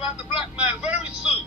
about the black man very soon.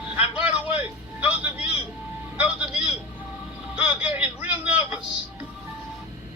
And by the way, those of you who are getting real nervous,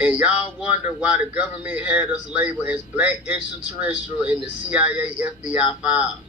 and y'all wonder why the government had us labeled as black extraterrestrial in the CIA FBI files.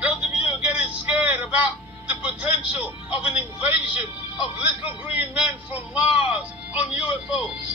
Those of you who are getting scared about the potential of an invasion of little green men from Mars on UFOs,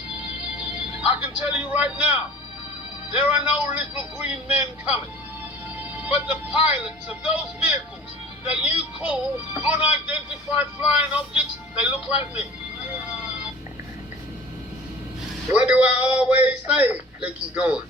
I can tell you right now, there are no little green men coming. But the pilots of those vehicles that you call unidentified flying objects, they look like me. What do I always say? Look, he's going.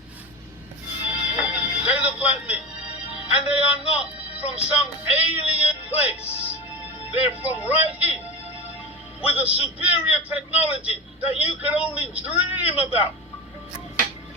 They look like me. And they are not from some alien place. They're from right here with a superior technology that you could only dream about.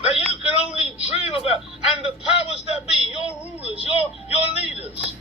That you could only dream about. And the powers that be, your rulers, your leaders,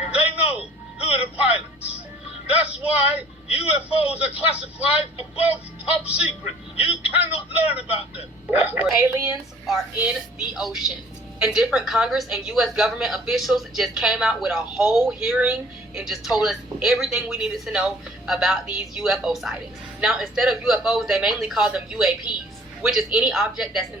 they know who are the pilots. That's why UFOs are classified above top secret. You cannot learn about them. Aliens are in the ocean. And different Congress and U.S. government officials just came out with a whole hearing and just told us everything we needed to know about these UFO sightings. Now, instead of UFOs, they mainly call them UAPs, which is any object that's in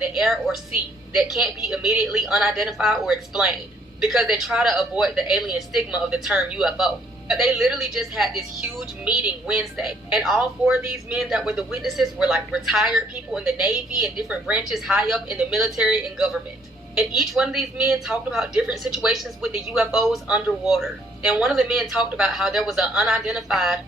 the air or sea that can't be immediately unidentified or explained, because they try to avoid the alien stigma of the term UFO. They literally just had this huge meeting Wednesday, and all four of these men that were the witnesses were like retired people in the Navy and different branches high up in the military and government. And each one of these men talked about different situations with the UFOs underwater. And one of the men talked about how there was an unidentified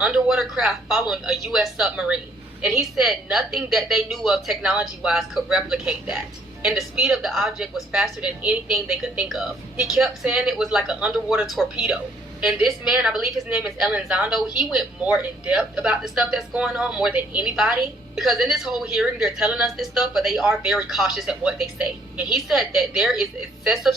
underwater craft following a U.S. submarine. And he said nothing that they knew of technology-wise could replicate that. And the speed of the object was faster than anything they could think of. He kept saying it was like an underwater torpedo. And this man, I believe his name is Elizondo, he went more in depth about the stuff that's going on more than anybody. Because in this whole hearing, they're telling us this stuff, but they are very cautious at what they say. And he said that there is excessive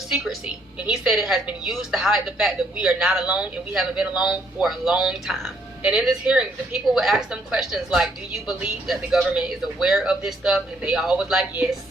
secrecy. And he said it has been used to hide the fact that we are not alone and we haven't been alone for a long time. And in this hearing, the people would ask them questions like, do you believe that the government is aware of this stuff? And they all was like, yes.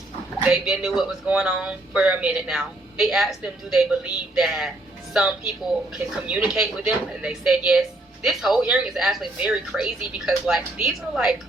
They've been knew what was going on for a minute now. They asked them, do they believe that some people can communicate with them? And they said yes. This whole hearing is actually very crazy because like these are like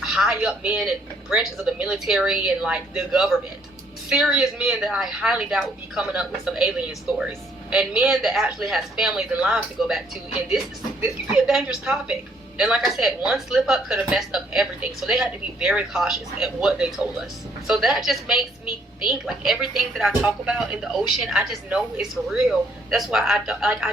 high up men and branches of the military and like the government. Serious men that I highly doubt would be coming up with some alien stories. And men that actually has families and lives to go back to. And this could be a dangerous topic. And like I said, one slip up could have messed up everything. So they had to be very cautious at what they told us. So that just makes me think like everything that I talk about in the ocean, I just know it's real. That's why I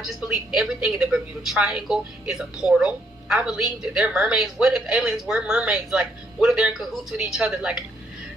just believe everything in the Bermuda Triangle is a portal. I believe that they're mermaids. What if aliens were mermaids? Like, what if they're in cahoots with each other? Like,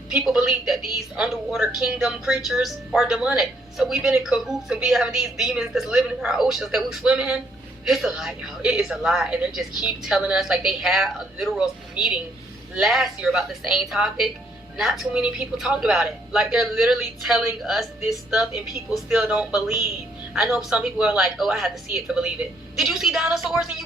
people believe that these underwater kingdom creatures are demonic. So we've been in cahoots and be having these demons that's living in our oceans that we swim in. It's a lot, y'all. It is a lot. And they just keep telling us, like they had a literal meeting last year about the same topic. Not too many people talked about it. Like they're literally telling us this stuff and people still don't believe. I know some people are like, oh, I had to see it to believe it. Did you see dinosaurs and you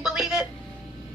believe it?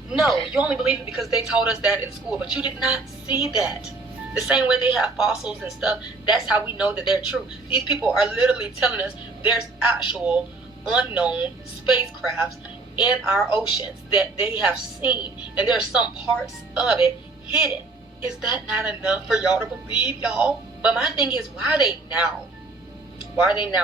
No, you only believe it because they told us that in school, but you did not see that. The same way they have fossils and stuff, that's how we know that they're true. These people are literally telling us there's actual unknown spacecrafts in our oceans that they have seen, and there's some parts of it hidden. Is that not enough for y'all to believe, y'all? But my thing is, why are they now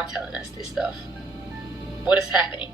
telling us this stuff? What is happening?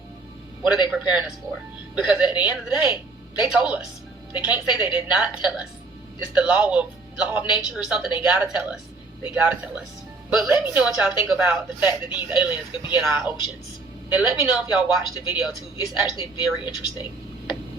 What are they preparing us for? Because at the end of the day, they told us. They can't say they did not tell us. It's the law of nature or something. They gotta tell us. They gotta tell us. But let me know what y'all think about the fact that these aliens could be in our oceans. And let me know if y'all watched the video too. It's actually very interesting.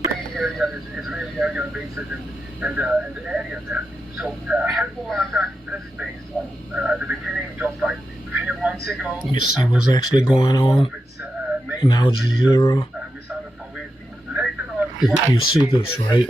Area is really area based and the area there. So Hezbollah attacked this base at the beginning, just like a few months ago. You see what's actually going on in Al Jazeera. You see this, right?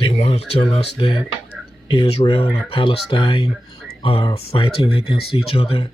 They want to tell us that Israel and Palestine are fighting against each other.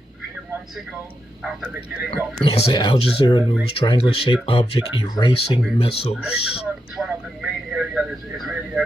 It's the Al Jazeera News, triangular-shaped object erasing missiles,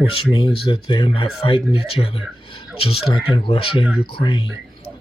which means that they're not fighting each other, just like in Russia and Ukraine.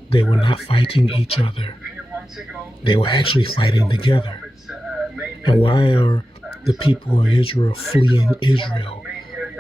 They were not fighting each other. They were actually fighting together. And why are the people of Israel fleeing Israel?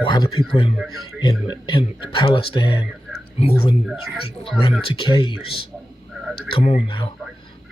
Why are the people in Palestine running to caves? Come on now.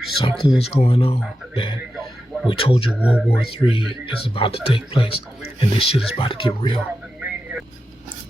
Something is going on, Dad. We told you World War III is about to take place, and this shit is about to get real.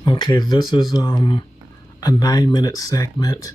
Okay, this is a 9-minute segment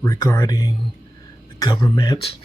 regarding the government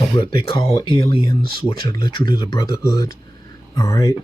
and what they call aliens, which are literally the Brotherhood. All right,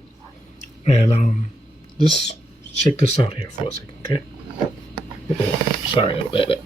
and just check this out here for a second, okay? Sorry about that.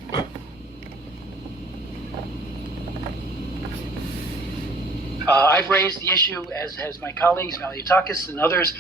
I've raised the issue, as has my colleagues, Maliotakis and others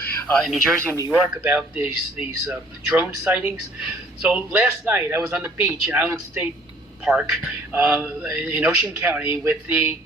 in New Jersey and New York, about these drone sightings. So last night I was on the beach in Island State Park in Ocean County with the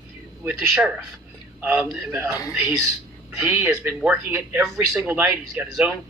sheriff. He has been working it every single night. He's got his own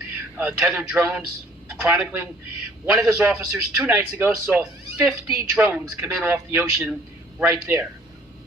tethered drones chronicling. One of his officers 2 nights ago saw 50 drones come in off the ocean right there.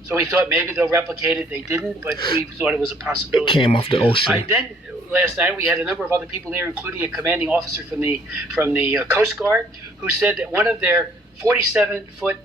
So we thought maybe they'll replicate it. They didn't, but we thought it was a possibility. It came off the ocean. Then last night we had a number of other people there, including a commanding officer from the Coast Guard, who said that one of their 47-foot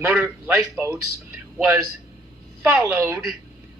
motor lifeboats was followed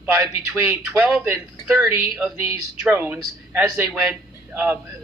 by between 12 and 30 of these drones as they went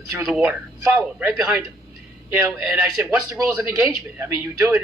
through the water, followed right behind them. You know, and I said, "What's the rules of engagement? I mean, you do it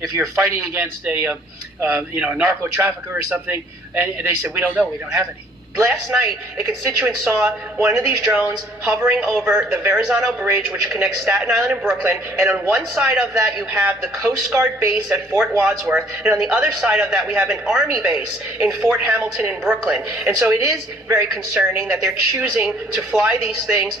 if you're fighting against a narco trafficker or something." And they said, "We don't know. We don't have any." Last night, a constituent saw one of these drones hovering over the Verrazano Bridge, which connects Staten Island and Brooklyn. And on one side of that, you have the Coast Guard base at Fort Wadsworth. And on the other side of that, we have an Army base in Fort Hamilton in Brooklyn. And so it is very concerning that they're choosing to fly these things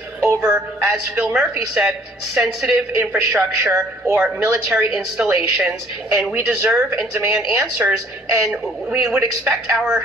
over, as Phil Murphy said, sensitive infrastructure or military installations. And we deserve and demand answers. And we would expect our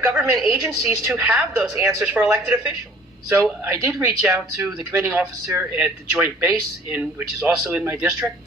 government agencies to have those answers for elected officials. So I did reach out to the commanding officer at the Joint Base, which is also in my district,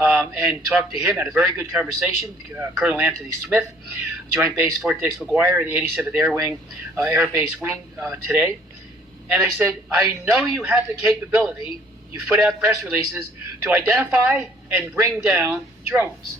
and talked to him. Had a very good conversation, Colonel Anthony Smith, Joint Base Fort Dix McGuire, the 87th Air Wing, Air Base Wing today. And I said, I know you have the capability, you put out press releases, to identify and bring down drones.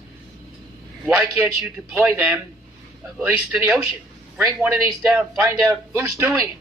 Why can't you deploy them, at least to the ocean? Bring one of these down, find out who's doing it.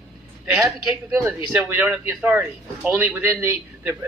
They have the capability. He said, we don't have the authority, only within the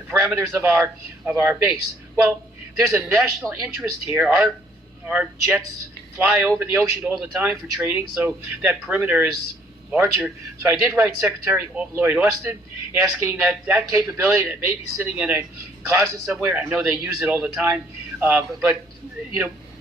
parameters of our base. Well, there's a national interest here. Our jets fly over the ocean all the time for training, so that perimeter is larger. So I did write Secretary Lloyd Austin asking that capability that may be sitting in a closet somewhere. I know they use it all the time, but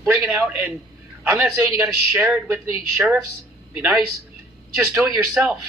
bring it out. And I'm not saying you got to share it with the sheriffs. Be nice. Just do it yourself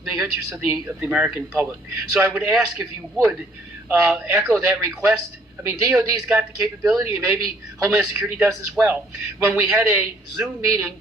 in the interest of the American public. So I would ask if you would echo that request. I mean, DOD's got the capability, and maybe Homeland Security does as well. When we had a Zoom meeting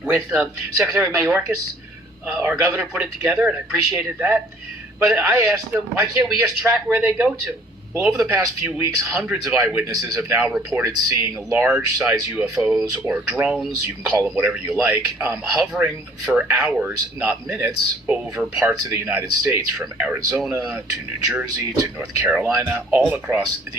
with Secretary Mayorkas, our governor put it together, and I appreciated that. But I asked them, why can't we just track where they go to? Well, over the past few weeks, hundreds of eyewitnesses have now reported seeing large-size UFOs or drones, you can call them whatever you like, hovering for hours, not minutes, over parts of the United States, from Arizona to New Jersey to North Carolina, all across the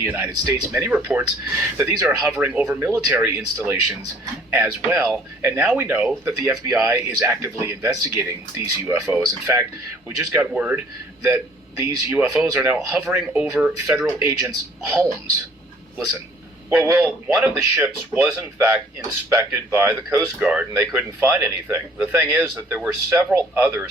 United States. Many reports that these are hovering over military installations as well. And now we know that the FBI is actively investigating these UFOs. In fact, we just got word that these UFOs are now hovering over federal agents' homes. Listen. Well, Will, one of the ships was in fact inspected by the Coast Guard, and they couldn't find anything. The thing is that there were several other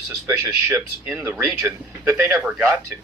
suspicious ships in the region that they never got to.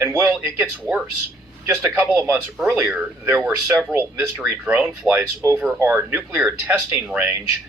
And Will, it gets worse. Just a couple of months earlier, there were several mystery drone flights over our nuclear testing range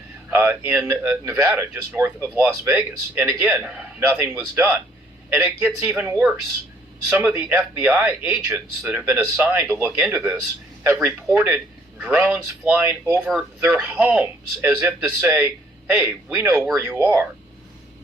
in Nevada, just north of Las Vegas. And again, nothing was done. And it gets even worse. Some of the FBI agents that have been assigned to look into this have reported drones flying over their homes as if to say, hey, we know where you are.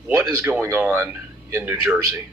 What is going on in New Jersey?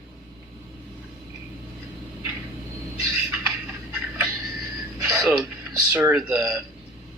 So, sir, the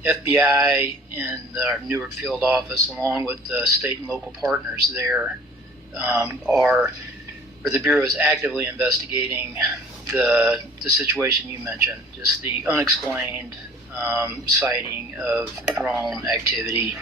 FBI in our Newark field office, along with the state and local partners there, the Bureau is actively investigating the situation you mentioned, just the unexplained sighting of drone activity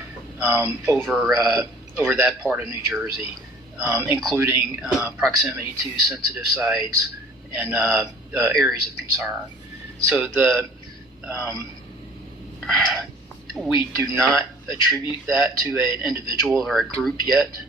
over that part of New Jersey, including proximity to sensitive sites and areas of concern. So we do not attribute that to an individual or a group yet.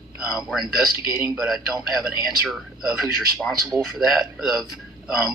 We're investigating, but I don't have an answer of who's responsible for that, of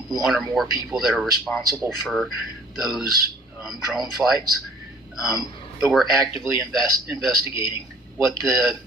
one or more people that are responsible for those drone flights. But we're actively investigating. What the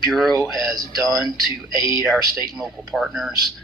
Bureau has done to aid our state and local partners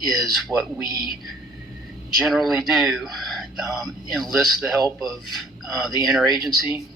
is what we generally do, enlist the help of the interagency,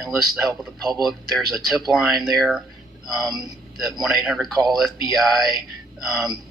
enlist the help of the public. There's a tip line there, that 1-800-CALL FBI,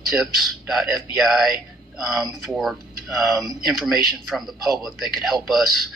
tips.fbi, for information from the public that could help us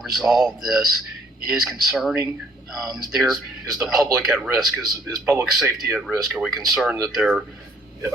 resolve this. It is concerning. Is the public at risk? Is public safety at risk? Are we concerned that there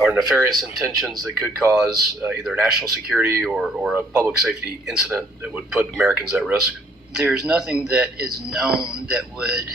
are nefarious intentions that could cause either national security or a public safety incident that would put Americans at risk? There's nothing that is known that would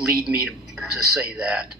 lead me to say that,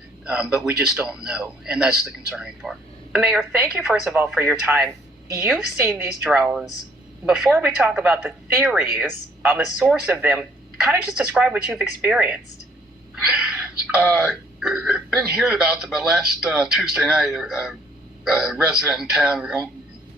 but we just don't know, and that's the concerning part. Mayor, thank you first of all for your time. You've seen these drones. Before we talk about the theories on the source of them, kind of just describe what you've experienced. Been hearing about them, but last Tuesday night, a resident in town,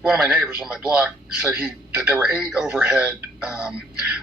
one of my neighbors on my block, said that there were 8 overhead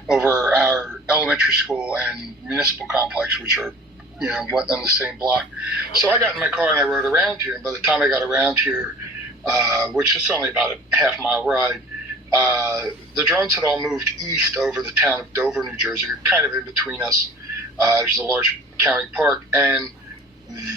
over our elementary school and municipal complex, which are, on the same block. So I got in my car and I rode around here. And by the time I got around here, which is only about a half-mile ride, the drones had all moved east over the town of Dover, New Jersey, kind of in between us. There's a large county park, and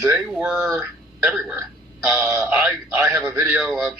they were everywhere. I have a video of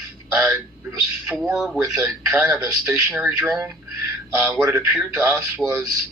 it was 4 with a kind of a stationary drone. What it appeared to us was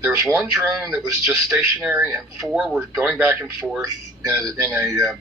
there was one drone that was just stationary, and 4 were going back and forth in a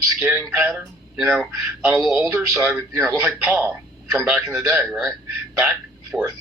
scanning pattern. I'm a little older, so I would, look like Pong from back in the day, right? Back, forth,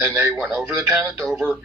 and they went over the town of Dover.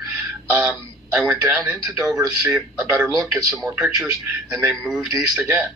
I went down into Dover to see a better look, get some more pictures, and they moved east again.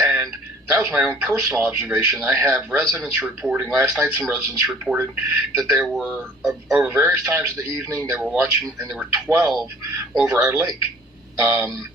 And that was my own personal observation. I have residents reporting, last night some residents reported that there were, over various times of the evening, they were watching, and there were 12 over our lake. And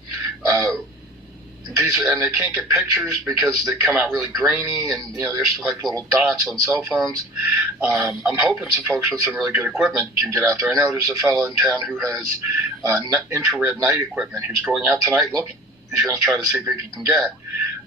they can't get pictures because they come out really grainy, and they're still like little dots on cell phones. I'm hoping some folks with some really good equipment can get out there. I know there's a fellow in town who has infrared night equipment. He's going out tonight looking. He's going to try to see if he can get.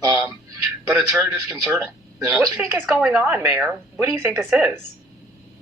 But it's very disconcerting. What do you think is going on, Mayor? What do you think this is?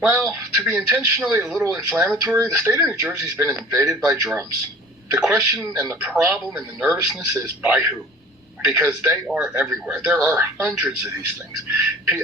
Well, to be intentionally a little inflammatory, the state of New Jersey's been invaded by drones. The question and the problem and the nervousness is by who? Because they are everywhere. There are hundreds of these things.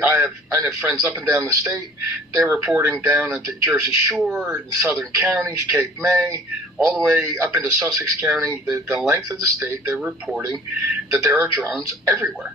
I have friends up and down the state. They're reporting down at the Jersey Shore, in southern counties, Cape May, all the way up into Sussex County. The length of the state, they're reporting that there are drones everywhere.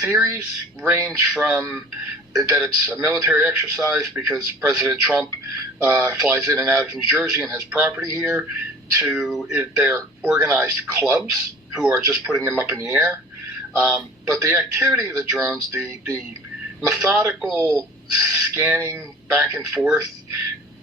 Theories range from that it's a military exercise because President Trump flies in and out of New Jersey and has property here, to they're organized clubs who are just putting them up in the air. But the activity of the drones, the methodical scanning back and forth,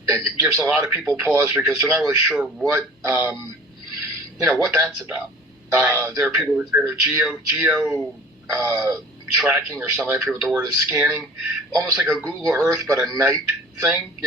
it gives a lot of people pause because they're not really sure what that's about. There are people who say they're geo tracking or something. I forget what the word is. Scanning, almost like a Google Earth, but a night thing,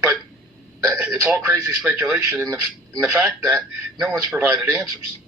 but it's all crazy speculation in the fact that no one's provided answers.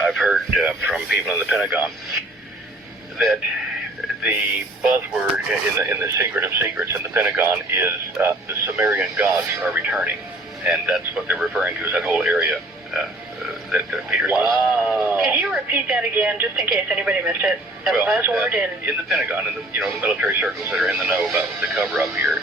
I've heard from people in the Pentagon that the buzzword in the secret of secrets in the Pentagon is the Sumerian gods are returning, and that's what they're referring to as that whole area that Peter. Wow. Can you repeat that again, just in case anybody missed it? The buzzword in the Pentagon, in the the military circles that are in the know about the cover-up here,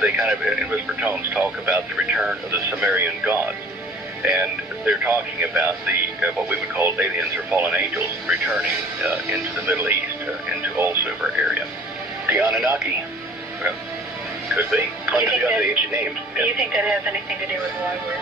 they kind of in whisper tones talk about the return of the Sumerian gods, and they're talking about the what we would call aliens or fallen angels returning into the Middle East, into all-silver area. The Anunnaki. Well, could be. Under the other ancient names. Do you think that has anything to do with why we're...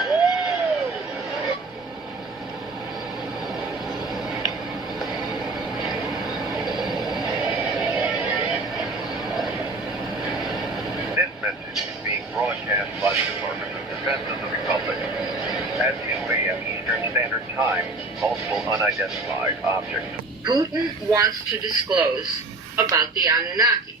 Broadcast by the Department of Defense of the Republic. At 2 a.m. Eastern Standard Time, multiple unidentified objects. Putin wants to disclose about the Anunnaki.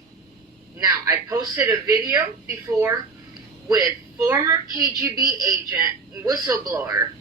Now, I posted a video before with former KGB agent, whistleblower,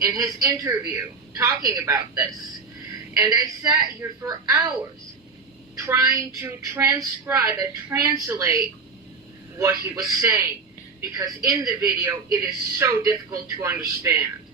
in his interview talking about this. And I sat here for hours trying to transcribe and translate what he was saying, because in the video it is so difficult to understand.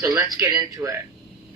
So let's get into it.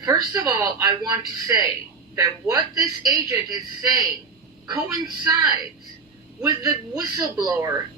First of all, I want to say that what this agent is saying coincides with the whistleblower,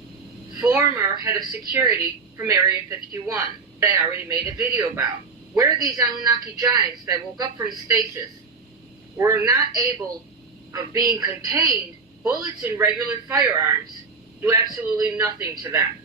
former head of security from Area 51, that I already made a video about, where these Anunnaki giants that woke up from stasis were not able of being contained. Bullets in regular firearms do absolutely nothing to them.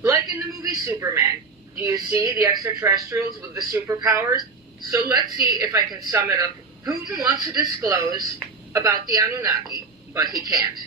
Like in the movie Superman, do you see the extraterrestrials with the superpowers? So let's see if I can sum it up. Putin wants to disclose about the Anunnaki, but he can't.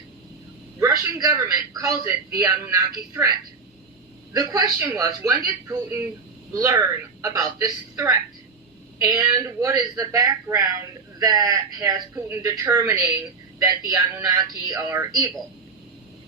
Russian government calls it the Anunnaki threat. The question was, when did Putin learn about this threat? And what is the background that has Putin determining that the Anunnaki are evil?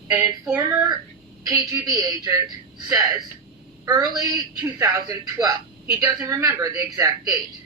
And former KGB agent says early 2012. He doesn't remember the exact date.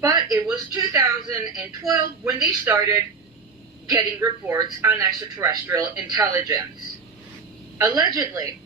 But it was 2012 when they started getting reports on extraterrestrial intelligence. Allegedly,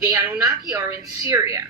the Anunnaki are in Syria,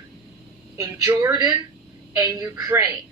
in Jordan, and Ukraine,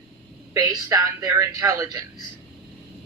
based on their intelligence.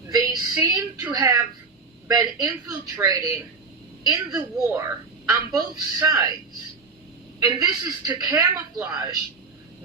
They seem to have been infiltrating in the war on both sides, and this is to camouflage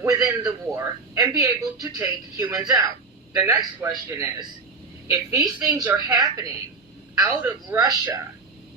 within the war and be able to take humans out. The next question is, if these things are happening out of Russia,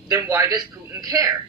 then why does Putin care?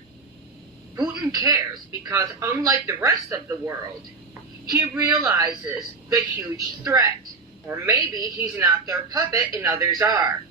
Putin cares because, unlike the rest of the world, he realizes the huge threat. Or maybe he's not their puppet and others are.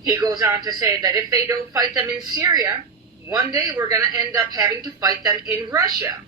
He goes on to say that if they don't fight them in Syria, one day we're going to end up having to fight them in Russia.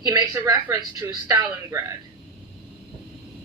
He makes a reference to Stalingrad.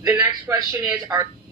The next question is,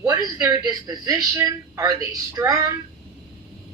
what is their disposition? Are they strong?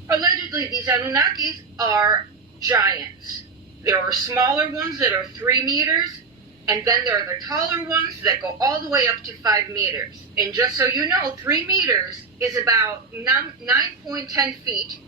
Allegedly, these Anunnakis are giants. There are smaller ones that are 3 meters, and then there are the taller ones that go all the way up to 5 meters. And just so you know, 3 meters is about 9.10 feet.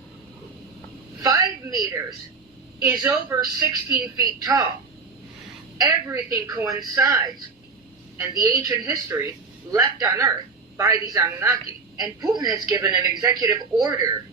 5 meters is over 16 feet tall. Everything coincides. And the ancient history left on Earth by these Anunnaki. And Putin has given an executive order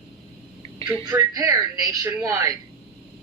to prepare nationwide.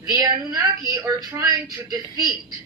The Anunnaki are trying to defeat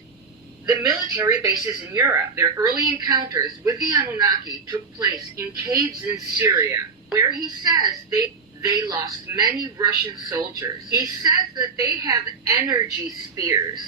the military bases in Europe. Their early encounters with the Anunnaki took place in caves in Syria, where he says they lost many Russian soldiers. He says that they have energy spears.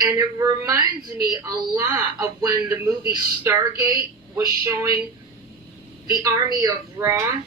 And it reminds me a lot of when the movie Stargate was showing the army of Ra.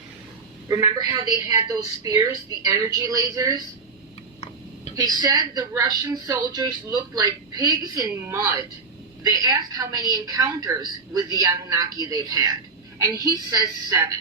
Remember how they had those spears, the energy lasers? He said the Russian soldiers looked like pigs in mud. They asked how many encounters with the Anunnaki they've had, and he says 7.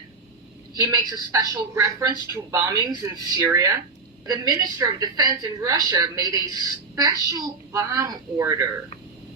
He makes a special reference to bombings in Syria. The Minister of Defense in Russia made a special bomb order,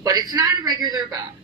but it's not a regular bomb.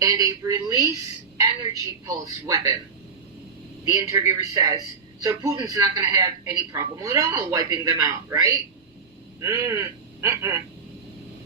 and a release energy pulse weapon. The interviewer says, so Putin's not going to have any problem at all wiping them out, right?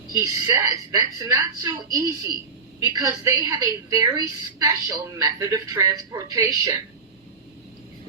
He says that's not so easy because they have a very special method of transportation.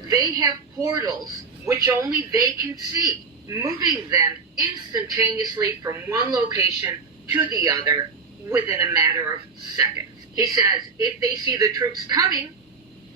They have portals which only they can see, moving them instantaneously from one location to the other within a matter of seconds. He says if they see the troops coming,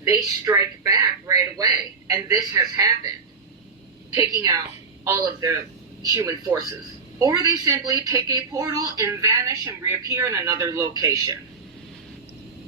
they strike back right away, and this has happened, taking out all of the human forces. Or they simply take a portal and vanish and reappear in another location.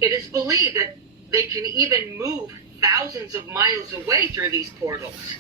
It is believed that they can even move thousands of miles away through these portals.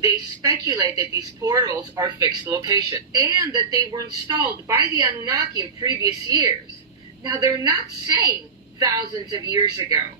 They speculate that these portals are fixed location and that they were installed by the Anunnaki in previous years. Now, they're not saying thousands of years ago.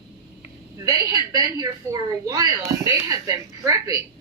They have been here for a while and they have been prepping.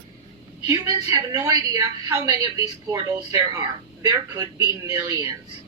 Humans have no idea how many of these portals there are. There could be millions.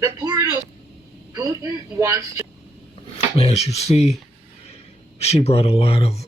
The portals Putin wants to... As you see, she brought a lot of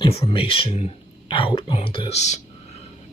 information out on this.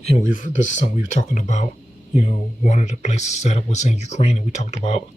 And this is something we were talking about. You know, one of the places that was in Ukraine, and we talked about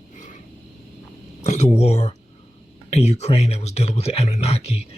the war in Ukraine that was dealing with the Anunnaki,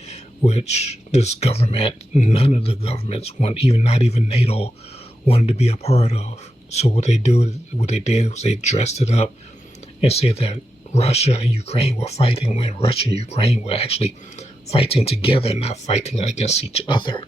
which this government, none of the governments not even NATO, wanted to be a part of. So what they did was they dressed it up and said that Russia and Ukraine were fighting when Russia and Ukraine were actually fighting together, not fighting against each other.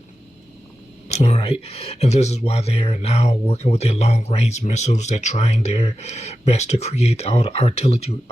All right. And this is why they're now working with their long-range missiles. They're trying their best to create all the artillery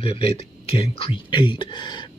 that they can create,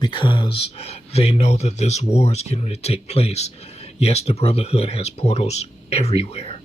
because they know that this war is getting ready to take place. Yes, the Brotherhood has portals everywhere.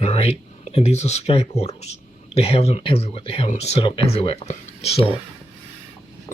All right. And these are sky portals. They have them everywhere. They have them set up everywhere. So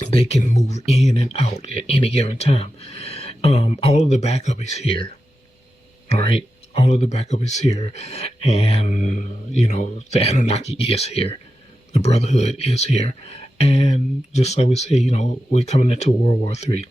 they can move in and out at any given time. All of the backup is here. All right. All of the backup is here. And, you know, the Anunnaki is here. The Brotherhood is here. And just like we say, you know, we're coming into World War III.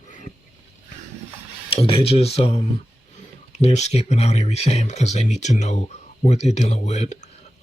They're just, they're escaping out everything because they need to know what they're dealing with.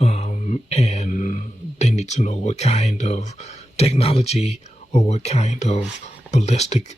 And they need to know what kind of technology or what kind of ballistic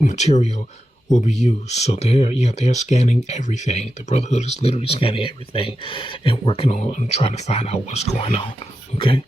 material will be used. So they're scanning everything. The Brotherhood is literally scanning everything and working on and trying to find out what's going on. Okay?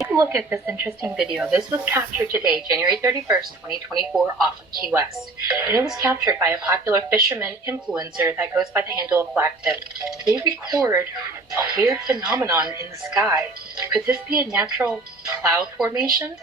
Take a look at this interesting video. This was captured today, January 31st, 2024, off of Key West. And it was captured by a popular fisherman influencer that goes by the handle of Blacktip. They record a weird phenomenon in the sky. Could this be a natural cloud formation?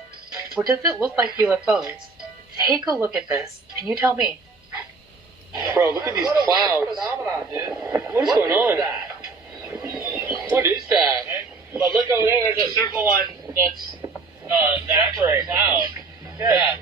Or does it look like UFOs? Take a look at this, and you tell me. Bro, look at these clouds. What is going on? What is that? But look over there, there's a circle one that's the actual cloud. Yeah.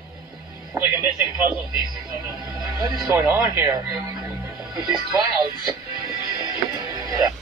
Like a missing puzzle piece or something. What is going on here with these clouds? Yeah.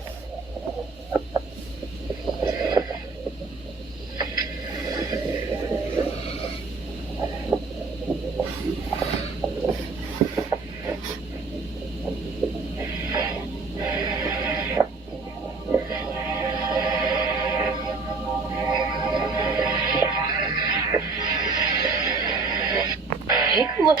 Take a look.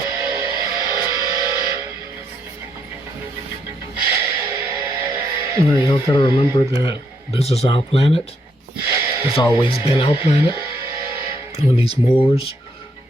All right, y'all gotta remember that this is our planet. It's always been our planet. When these Moors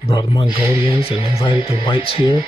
brought the Mongolians and invited the whites here,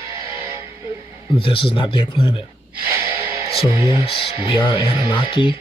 this is not their planet. So yes, we are Anunnaki,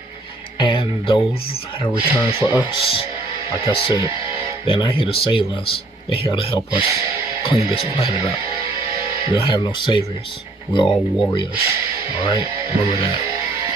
and those have returned for us. Like I said, they're not here to save us. They're here to help us clean this planet up. We don't have no saviors. We're all warriors. All right? Remember that.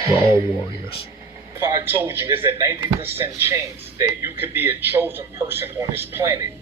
We're all warriors. If I told you it's a 90% chance that you could be a chosen person on this planet,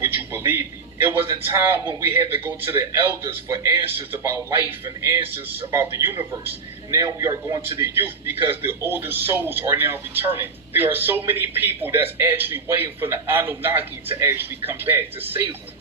would you believe me? It was a time when we had to go to the elders for answers about life and answers about the universe. Now we are going to the youth because the older souls are now returning. There are so many people that's actually waiting for the Anunnaki to actually come back to save them.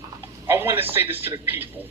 I want to say this to the people.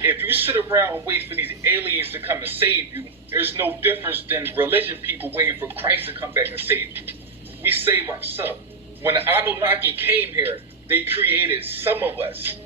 If you sit around and wait for these aliens to come and save you, there's no difference than religion people waiting for Christ to come back and save you. We save ourselves. When the Anunnaki came here, they created some of us,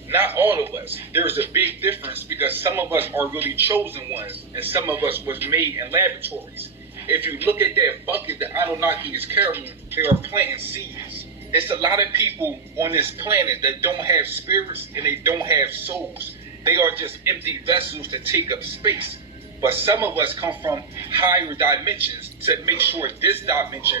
not all of us. There's a big difference because some of us are really chosen ones and some of us was made in laboratories. If you look at that bucket that Anunnaki is carrying, they are planting seeds. It's a lot of people on this planet that don't have spirits and they don't have souls. They are just empty vessels that take up space. But some of us come from higher dimensions to make sure this dimension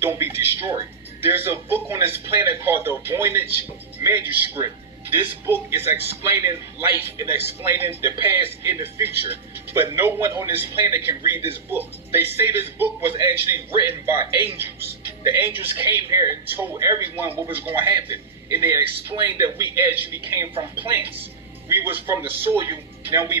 don't be destroyed. There's a book on this planet called the Voynich Manuscript. This book is explaining life and explaining the past and the future. But no one on this planet can read this book. They say this book was actually written by angels. The angels came here and told everyone what was going to happen. And they explained that we actually came from plants. We was from the soil, now we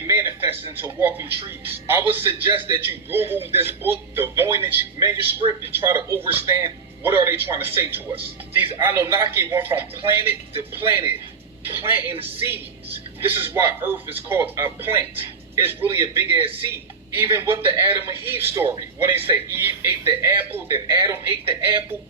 manifested into walking trees. I would suggest that you Google this book, the Voynich Manuscript, and try to understand what are they trying to say to us. These Anunnaki went from planet to planet, planting seeds. This is why Earth is called a plant. It's really a big ass seed. Even with the Adam and Eve story, when they say Eve ate the apple, then Adam ate the apple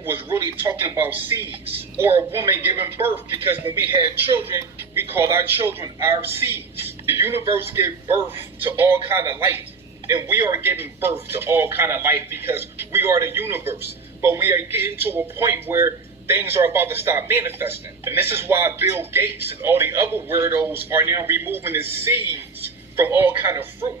was really talking about seeds or a woman giving birth, because when we had children, we called our children our seeds. The universe gave birth to all kind of life, and we are giving birth to all kind of life because we are the universe. But we are getting to a point where things are about to stop manifesting. And this is why Bill Gates and all the other weirdos are now removing the seeds from all kind of fruit.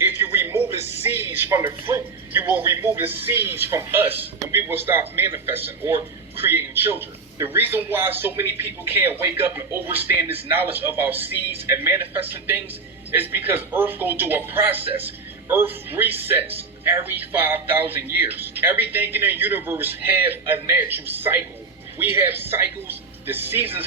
If you remove the seeds from the fruit, you will remove the seeds from us, and we will stop manifesting or creating children. The reason why so many people can't wake up and understand this knowledge about seeds and manifesting things is because Earth goes through a process. Earth resets every 5,000 years. Everything in the universe has a natural cycle. We have cycles, the seasons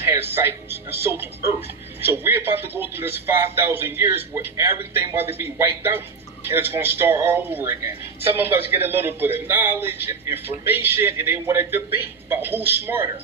have cycles, and so do Earth. So we're about to go through this 5,000 years where everything about to be wiped out, and it's going to start all over again. Some of us get a little bit of knowledge and information, and they want to debate about who's smarter.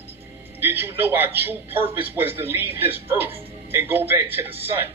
Did you know our true purpose was to leave this Earth and go back to the sun?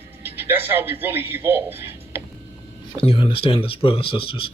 That's how we really evolved. You understand this, brothers and sisters?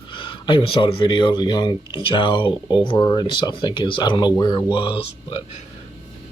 I even saw the video of the young child over and something I don't know where it was, but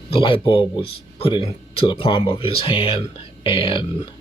the light bulb was put into the palm of his hand and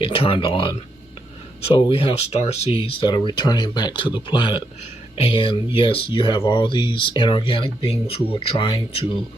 it turned on. So we have star seeds that are returning back to the planet. And yes, you have all these inorganic beings who are trying to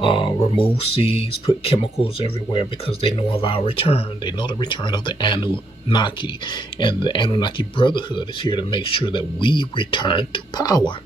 remove seeds, put chemicals everywhere because they know of our return. They know the return of the Anunnaki. And the Anunnaki Brotherhood is here to make sure that we return to power.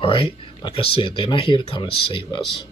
All right? Like I said, they're not here to come and save us.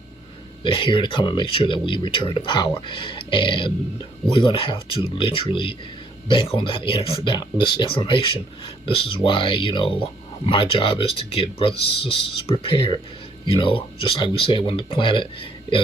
They're here to come and make sure that we return to power. And we're going to have to literally bank on this information. This is why, my job is to get brothers and sisters prepared. Just like we said, when the planet,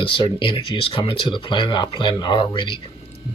certain energy is coming to the planet, our planet already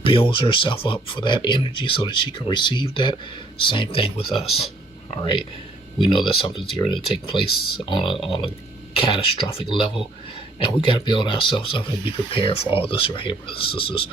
builds herself up for that energy so that she can receive that. Same thing with us. All right. We know that something's going to take place on a catastrophic level. And we got to build ourselves up and be prepared for all this right here, brothers and sisters.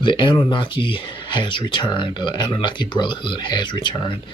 The Anunnaki has returned. The Anunnaki Brotherhood has returned.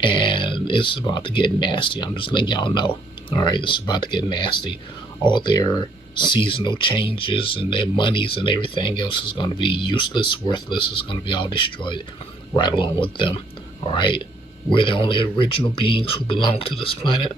And it's about to get nasty. I'm just letting y'all know. All right, it's about to get nasty. All their seasonal changes and their monies and everything else is going to be useless, worthless. It's going to be all destroyed right along with them. All right, we're the only original beings who belong to this planet.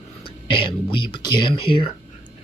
And we begin here.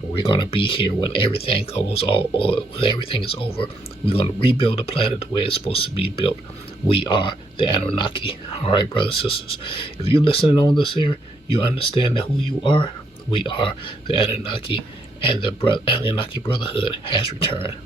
We're going to be here when everything when everything is over. We're going to rebuild the planet the way it's supposed to be built. We are the Anunnaki. All right, brothers and sisters. If you're listening on this here, you understand that who you are. We are the Anunnaki, and the Anunnaki Brotherhood has returned.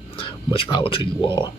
Much power to you all.